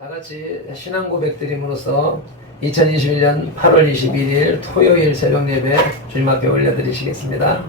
다 같이 신앙 고백드림으로써 2021년 8월 21일 토요일 새벽 예배 주님 앞에 올려드리시겠습니다.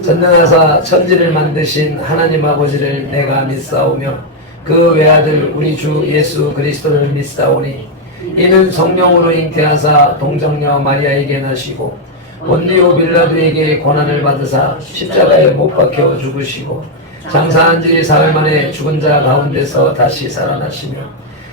전능하사 천지를 만드신 하나님 아버지를 내가 믿사오며 그 외아들 우리 주 예수 그리스도를 믿사오니 이는 성령으로 잉태하사 동정녀 마리아에게 나시고 본디오 빌라도에게 고난을 받으사 십자가에 못 박혀 죽으시고 장사한 지 사흘 만에 죽은 자 가운데서 다시 살아나시며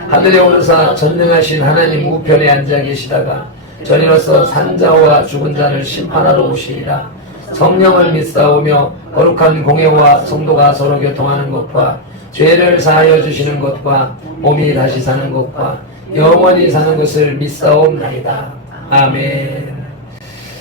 하늘에 오르사 전능하신 하나님 우편에 앉아 계시다가 전이로서 산자와 죽은 자를 심판하러 오시리라. 성령을 믿사오며 거룩한 공예와 성도가 서로 교통하는 것과 죄를 사하여 주시는 것과 몸이 다시 사는 것과 영원히 사는 것을 믿사옵나이다. 아멘.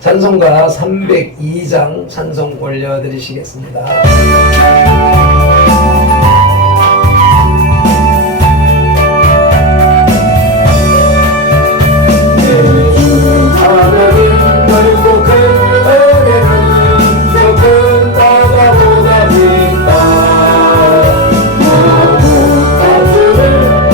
찬송가 302장 찬송 올려드리시겠습니다.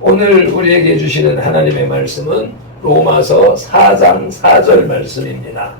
오늘 우리에게 주시는 하나님의 말씀은 로마서 4장 4절 말씀입니다.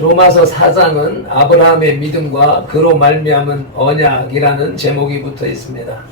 로마서 4장은 아브라함의 믿음과 그로 말미암은 언약이라는 제목이 붙어 있습니다.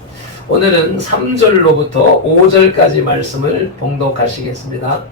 오늘은 3절로부터 5절까지 말씀을 봉독하시겠습니다.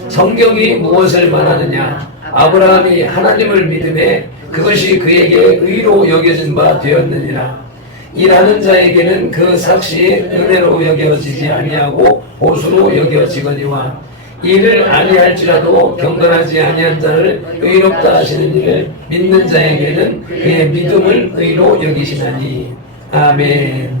성경이 무엇을 말하느냐? 아브라함이 하나님을 믿음에 그것이 그에게 의로 여겨진 바 되었느니라. 일하는 자에게는 그 삭시 은혜로 여겨지지 아니하고 보수로 여겨지거니와 일을 아니할지라도 경건하지 아니한 자를 의롭다 하시는 일을 믿는 자에게는 그의 믿음을 의로 여기시나니. 아멘.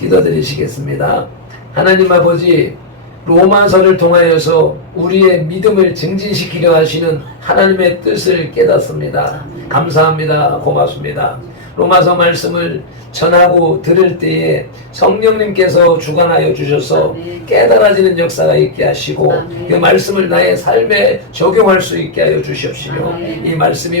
기도드리시겠습니다. 하나님 아버지, 로마서를 통하여서 우리의 믿음을 증진시키려 하시는 하나님의 뜻을 깨닫습니다. 감사합니다. 고맙습니다. 로마서 말씀을 전하고 들을 때에 성령님께서 주관하여 주셔서 깨달아지는 역사가 있게 하시고 그 말씀을 나의 삶에 적용할 수 있게 하여 주시옵시며 이 말씀이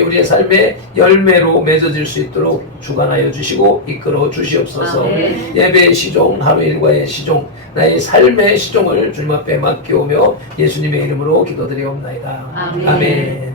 우리의 삶의 열매로 맺어질 수 있도록 주관하여 주시고 이끌어 주시옵소서. 예배의 시종, 하루 일과의 시종, 나의 삶의 시종을 주님 앞에 맡겨오며 예수님의 이름으로 기도드리옵나이다. 아멘.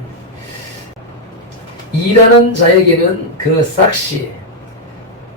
일하는 자에게는 그 삭시,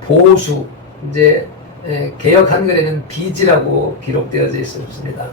보수, 이제 개역 한글에는 빚이라고 기록되어져 있습니다.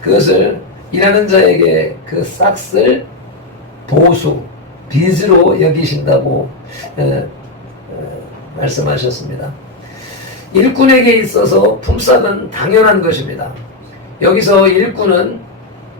그것을 일하는 자에게 그 삭스를 보수, 빚으로 여기신다고 말씀하셨습니다. 일꾼에게 있어서 품삯은 당연한 것입니다. 여기서 일꾼은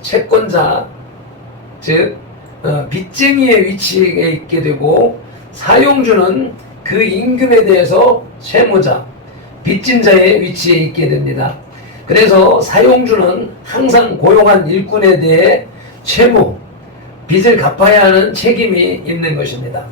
채권자, 즉 빚쟁이의 위치에 있게 되고, 사용주는 그 임금에 대해서 채무자, 빚진 자의 위치에 있게 됩니다. 그래서 사용주는 항상 고용한 일꾼에 대해 채무, 빚을 갚아야 하는 책임이 있는 것입니다.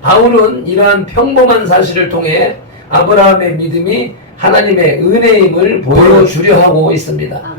바울은 이러한 평범한 사실을 통해 아브라함의 믿음이 하나님의 은혜임을 보여주려 하고 있습니다.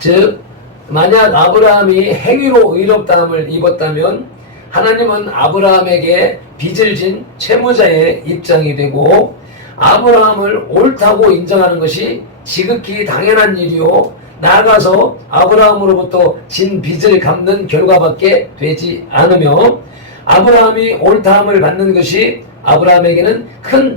즉, 만약 아브라함이 행위로 의롭다함을 입었다면 하나님은 아브라함에게 빚을 진 채무자의 입장이 되고, 아브라함을 옳다고 인정하는 것이 지극히 당연한 일이요, 나아가서 아브라함으로부터 진 빚을 갚는 결과밖에 되지 않으며, 아브라함이 옳다함을 받는 것이 아브라함에게는 큰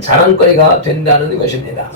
자랑거리가 된다는 것입니다.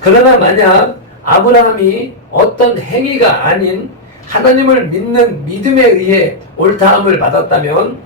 그러나 만약 아브라함이 어떤 행위가 아닌 하나님을 믿는 믿음에 의해 옳다함을 받았다면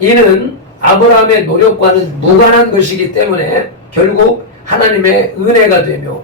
이는 아브라함의 노력과는 무관한 것이기 때문에 결국 하나님의 은혜가 되며,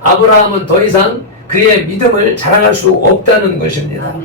아브라함은 더 이상 그의 믿음을 자랑할 수 없다는 것입니다.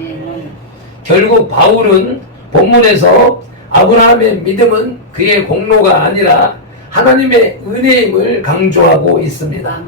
결국 바울은 본문에서 아브라함의 믿음은 그의 공로가 아니라 하나님의 은혜임을 강조하고 있습니다.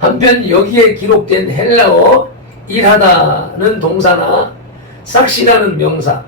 한편 여기에 기록된 헬라어 일하다는 동사나 삭시라는 명사,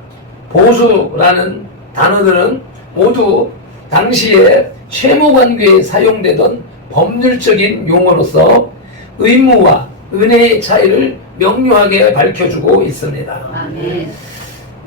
보수라는 단어들은 모두 당시에 채무관계에 사용되던 법률적인 용어로서 의무와 은혜의 차이를 명료하게 밝혀주고 있습니다.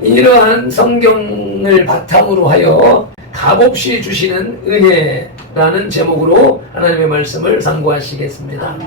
이러한 성경을 바탕으로 하여 값없이 주시는 은혜라는 제목으로 하나님의 말씀을 상고하시겠습니다.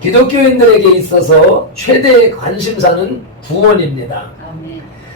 기독교인들에게 있어서 최대의 관심사는 구원입니다.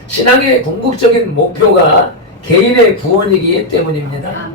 신앙의 궁극적인 목표가 개인의 구원이기 때문입니다.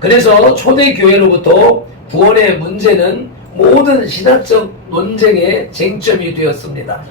그래서 초대교회로부터 구원의 문제는 모든 신학적 논쟁의 쟁점이 되었습니다.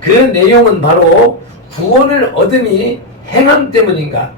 그 내용은 바로 구원을 얻음이 행함 때문인가,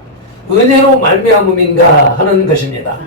은혜로 말미암음인가 하는 것입니다.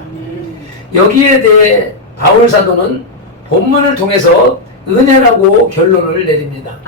여기에 대해 바울 사도는 본문을 통해서 은혜라고 결론을 내립니다.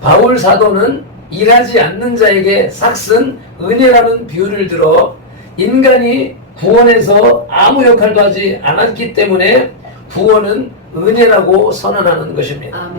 바울 사도는 일하지 않는 자에게 삭슨 은혜라는 비유를 들어 인간이 구원에서 아무 역할도 하지 않았기 때문에 구원은 은혜라고 선언하는 것입니다.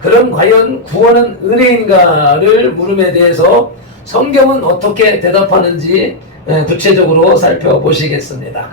그럼 과연 구원은 은혜인가를 물음에 대해서 성경은 어떻게 대답하는지 구체적으로 살펴보시겠습니다.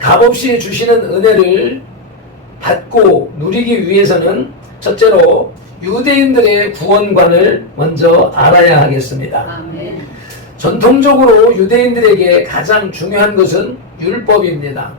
값없이 주시는 은혜를 받고 누리기 위해서는 첫째로 유대인들의 구원관을 먼저 알아야 하겠습니다. 전통적으로 유대인들에게 가장 중요한 것은 율법입니다.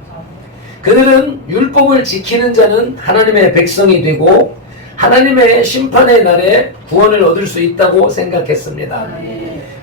그들은 율법을 지키는 자는 하나님의 백성이 되고 하나님의 심판의 날에 구원을 얻을 수 있다고 생각했습니다.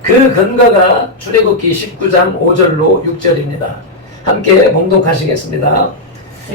그 근거가 출애굽기 19장 5절로 6절입니다. 함께 봉독하시겠습니다.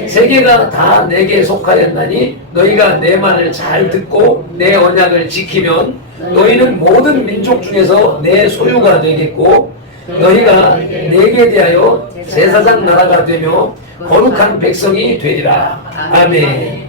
세계가 다 내게 속하였나니 너희가 내 말을 잘 듣고 내 언약을 지키면 너희는 모든 민족 중에서 내 소유가 되겠고 너희가 내게 대하여 제사장 나라가 되며 거룩한 백성이 되리라. 아멘.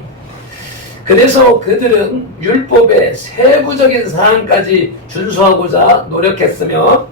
그래서 그들은 율법의 세부적인 사항까지 준수하고자 노력했으며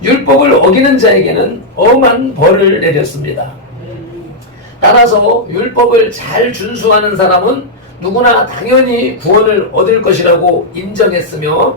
율법을 어기는 자에게는 엄한 벌을 내렸습니다. 따라서 율법을 잘 준수하는 사람은 누구나 당연히 구원을 얻을 것이라고 인정했으며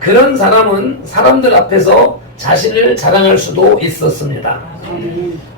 그런 사람은 사람들 앞에서 자신을 자랑할 수도 있었습니다.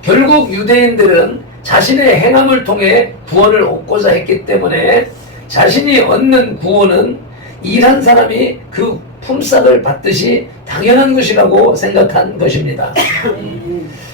결국 유대인들은 자신의 행함을 통해 구원을 얻고자 했기 때문에 자신이 얻는 구원은 일한 사람이 그 품삯을 받듯이 당연한 것이라고 생각한 것입니다.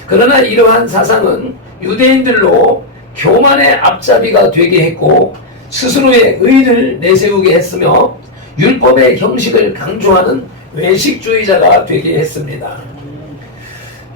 그러나 이러한 사상은 유대인들로 교만의 앞잡이가 되게 했고 스스로의 의를 내세우게 했으며 율법의 형식을 강조하는 외식주의자가 되게 했습니다.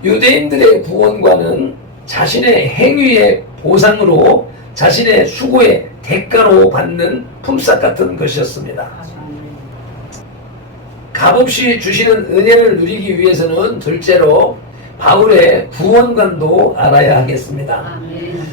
유대인들의 구원과는 자신의 행위의 보상으로 자신의 수고의 대가로 받는 품삯 같은 것이었습니다. 값없이 주시는 은혜를 누리기 위해서는 둘째로 바울의 구원관도 알아야 하겠습니다.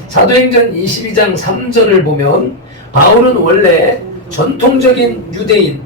사도행전 22장 3절을 보면 바울은 원래 전통적인 유대인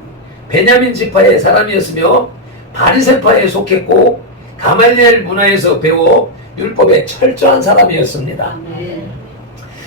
베냐민 지파의 사람이었으며 바리새파에 속했고 가말리엘 문화에서 배워 율법에 철저한 사람이었습니다.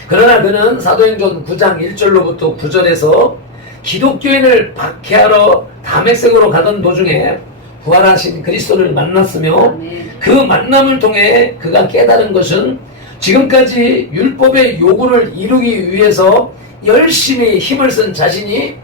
그러나 그는 사도행전 9장 1절로부터 9절에서 기독교인을 박해하러 다메섹으로 가던 도중에 부활하신 그리스도를 만났으며 그 만남을 통해 그가 깨달은 것은 지금까지 율법의 요구를 이루기 위해서 열심히 힘을 쓴 자신이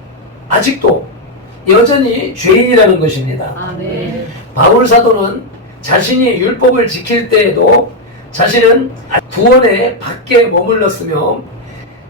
아직도 여전히 죄인이라는 것입니다. 바울 사도는 자신이 율법을 지킬 때에도 자신은 구원의 밖에 머물렀으며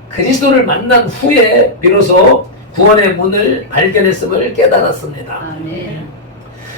그리스도를 만난 후에 비로소 구원의 문을 발견했음을 깨달았습니다.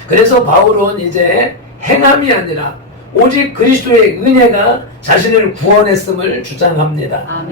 그래서 바울은 이제 행함이 아니라 오직 그리스도의 은혜가 자신을 구원했음을 주장합니다.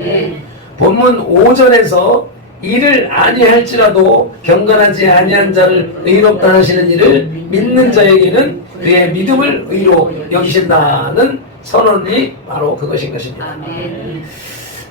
본문 5절에서 이를 아니할지라도 경건하지 아니한 자를 의롭다 하시는 이를 믿는 자에게는 그의 믿음을 의로 여기신다는 선언이 바로 그것인 것입니다.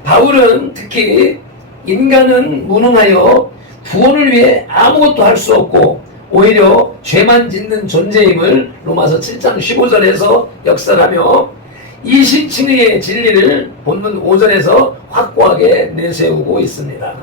바울은 특히 인간은 무능하여 구원을 위해 아무것도 할 수 없고 오히려 죄만 짓는 존재임을 로마서 7장 15절에서 역설하며 이신칭의의 진리를 본문 5절에서 확고하게 내세우고 있습니다.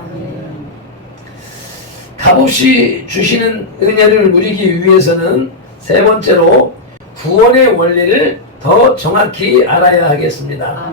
값없이 주시는 은혜를 누리기 위해서는 세 번째로 구원의 원리를 더 정확히 알아야 하겠습니다.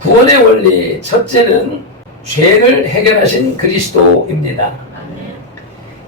구원의 원리 첫째는 죄를 해결하신 그리스도입니다.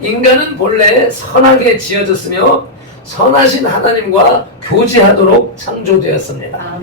인간은 본래 선하게 지어졌으며 선하신 하나님과 교제하도록 창조되었습니다.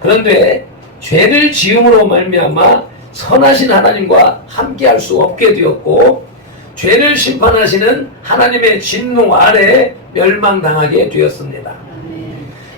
그런데 죄를 지음으로 말미암아 선하신 하나님과 함께할 수 없게 되었고 죄를 심판하시는 하나님의 진노 아래 멸망당하게 되었습니다.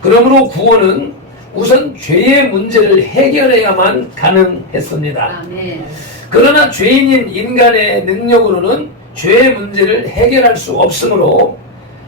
그러므로 구원은 우선 죄의 문제를 해결해야만 가능했습니다. 그러나 죄인인 인간의 능력으로는 죄의 문제를 해결할 수 없으므로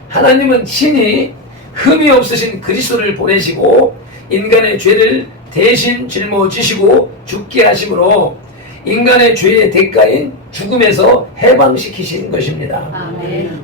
하나님은 친히 흠이 없으신 그리스도를 보내시고 인간의 죄를 대신 짊어지시고 죽게 하심으로 인간의 죄의 대가인 죽음에서 해방시키신 것입니다.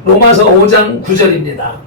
로마서 5장 9절입니다.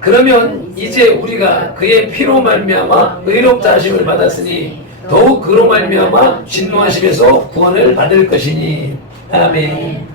그러면 이제 우리가 그의 피로 말미암아 의롭다 하심을 받았으니 더욱 그로 말미암아 진노하심에서 구원을 받을 것이니. 아멘.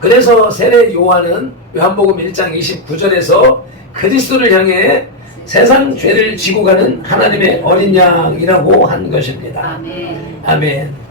그래서 세례 요한은 요한복음 1장 29절에서 그리스도를 향해 세상 죄를 지고 가는 하나님의 어린 양이라고 한 것입니다. 아멘.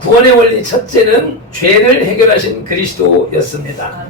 구원의 원리 첫째는 죄를 해결하신 그리스도였습니다.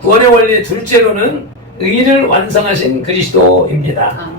구원의 원리 둘째로는 의를 완성하신 그리스도입니다.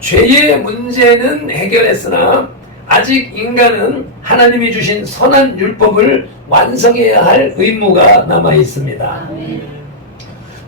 죄의 문제는 해결했으나 아직 인간은 하나님이 주신 선한 율법을 완성해야 할 의무가 남아 있습니다.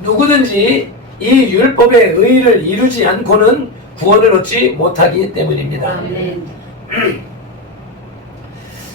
누구든지 이 율법의 의를 이루지 않고는 구원을 얻지 못하기 때문입니다.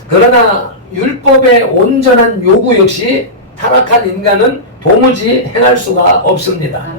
그러나 율법의 온전한 요구 역시 타락한 인간은 도무지 행할 수가 없습니다.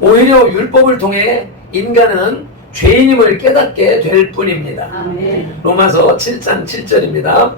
오히려 율법을 통해 인간은 죄인임을 깨닫게 될 뿐입니다. 로마서 7장 7절입니다.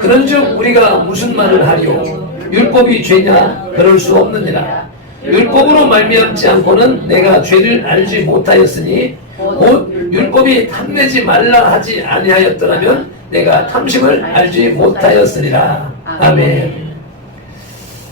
그런즉 우리가 무슨 말을 하리요? 율법이 죄냐? 그럴 수 없느니라. 율법으로 말미암지 않고는 내가 죄를 알지 못하였으니 곧 율법이 탐내지 말라 하지 아니하였더라면 내가 탐심을 알지 못하였으리라. 아멘.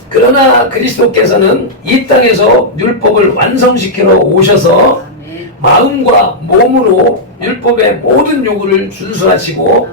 그러나 그리스도께서는 이 땅에서 율법을 완성시키러 오셔서 마음과 몸으로 율법의 모든 요구를 준수하시고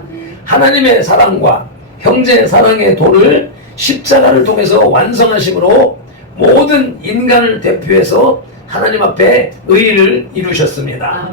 하나님의 사랑과 형제 사랑의 도를 십자가를 통해서 완성하심으로 모든 인간을 대표해서 하나님 앞에 의를 이루셨습니다.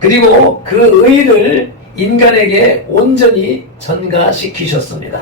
그리고 그 의를 인간에게 온전히 전가시키셨습니다.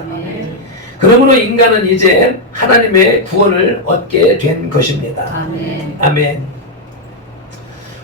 그러므로 인간은 이제 하나님의 구원을 얻게 된 것입니다. 아멘. 아멘.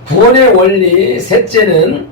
구원의 원리 셋째는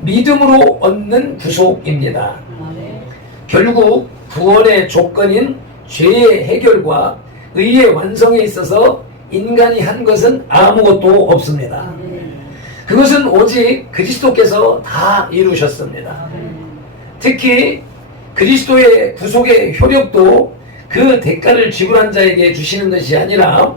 믿음으로 얻는 구속입니다. 아멘. 결국 구원의 조건인 죄의 해결과 의의 완성에 있어서 인간이 한 것은 아무것도 없습니다. 아멘. 그것은 오직 그리스도께서 다 이루셨습니다. 아멘. 특히 그리스도의 구속의 효력도 그 대가를 지불한 자에게 주시는 것이 아니라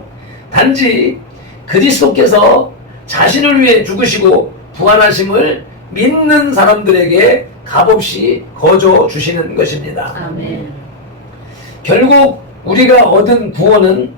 단지 그리스도께서 자신을 위해 죽으시고 부활하심을 믿는 사람들에게 값없이 거저 주시는 것입니다. 아멘. 결국 우리가 얻은 구원은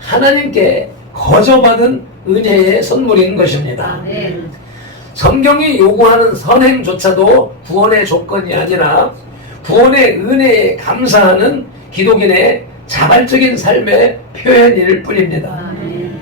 하나님께 거저 받은 은혜의 선물인 것입니다. 아멘. 성경이 요구하는 선행조차도 구원의 조건이 아니라 구원의 은혜에 감사하는 기독인의 자발적인 삶의 표현일 뿐입니다. 아멘.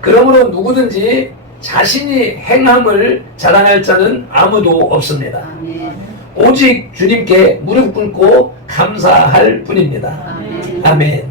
그러므로 누구든지 자신이 행함을 자랑할 자는 아무도 없습니다. 아멘. 오직 주님께 무릎 꿇고 감사할 뿐입니다. 아멘. 아멘.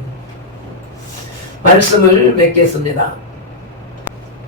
말씀을 맺겠습니다.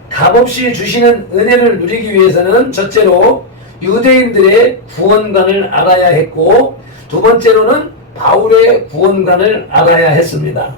값없이 주시는 은혜를 누리기 위해서는 첫째로 유대인들의 구원관을 알아야 했고, 두 번째로는 바울의 구원관을 알아야 했습니다.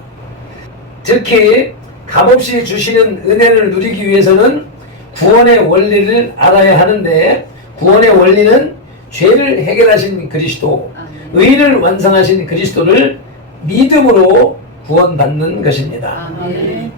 특히 값없이 주시는 은혜를 누리기 위해서는 구원의 원리를 알아야 하는데, 구원의 원리는 죄를 해결하신 그리스도, 아멘. 의를 완성하신 그리스도를 믿음으로 구원받는 것입니다. 아멘.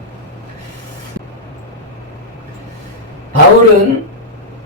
바울은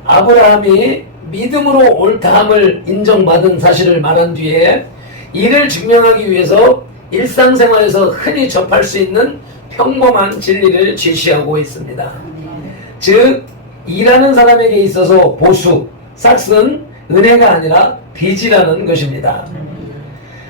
아브라함이 믿음으로 옳다함을 인정받은 사실을 말한 뒤에 이를 증명하기 위해서 일상생활에서 흔히 접할 수 있는 평범한 진리를 제시하고 있습니다. 아멘. 즉, 일하는 사람에게 있어서 보수, 싹슨 은혜가 아니라 빚이라는 것입니다.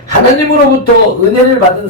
하나님으로부터 은혜를 받은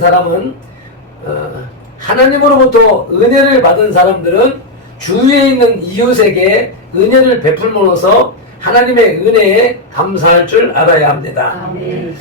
사람들은 주위에 있는 이웃에게 은혜를 베풀므로써 하나님의 은혜에 감사할 줄 알아야 합니다. 아멘.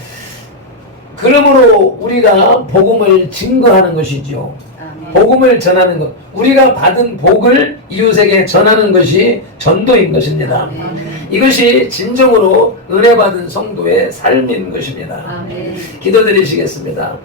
그러므로 우리가 복음을 증거하는 것이죠. 아멘. 복음을 전하는 것, 우리가 받은 복을 이웃에게 전하는 것이 전도인 것입니다. 아멘. 이것이 진정으로 은혜 받은 성도의 삶인 것입니다. 아멘. 기도드리시겠습니다.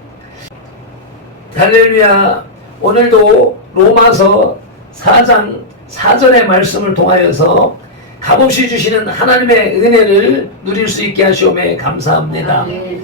할렐루야. 오늘도 로마서 4장 4절의 말씀을 통하여서 값없이 주시는 하나님의 은혜를 누릴 수 있게 하시오매 감사합니다. 아멘.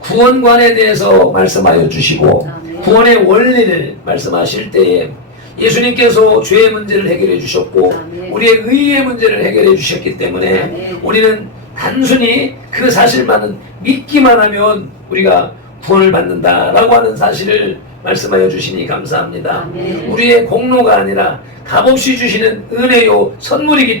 구원관에 대해서 말씀하여 주시고 아멘. 구원의 원리를 말씀하실 때에 예수님께서 죄의 문제를 해결해 주셨고 아멘. 우리의 의의 문제를 해결해 주셨기 때문에 아멘. 우리는 단순히 그 사실만은 믿기만 하면 우리가 구원을 받는다라고 하는 사실을 말씀하여 주시니 감사합니다. 아멘. 우리의 공로가 아니라 값없이 주시는 은혜요 선물이기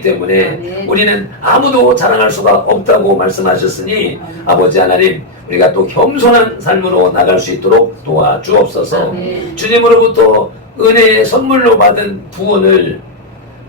때문에 아멘. 우리는 아무도 자랑할 수가 없다고 말씀하셨으니 아버지 하나님, 우리가 또 겸손한 삶으로 나갈 수 있도록 도와주옵소서. 아멘. 주님으로부터 은혜의 선물로 받은 구원을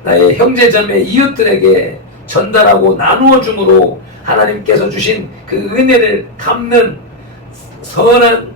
나의 형제자매 이웃들에게 전달하고 나누어 줌으로 하나님께서 주신 그 은혜를 갚는 선한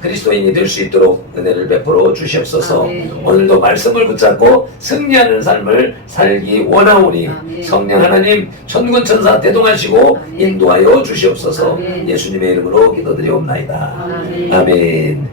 그리스도인이 될 수 있도록 은혜를 베풀어 주시옵소서. 아멘. 오늘도 말씀을 붙잡고 승리하는 삶을 살기 원하오니 아멘. 성령 하나님 천군천사 대동하시고 아멘. 인도하여 주시옵소서. 아멘. 예수님의 이름으로 기도드리옵나이다. 아멘. 아멘.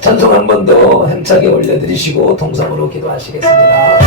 찬송 한 번 더 힘차게 올려드리시고 동성으로 기도하시겠습니다. 내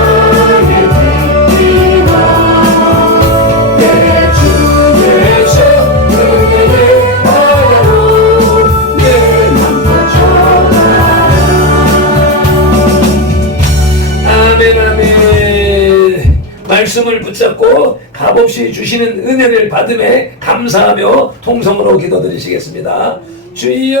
말씀을 붙잡고 값없이 주시는 은혜를 받음에 감사하며 통성으로 기도드리시겠습니다. 주여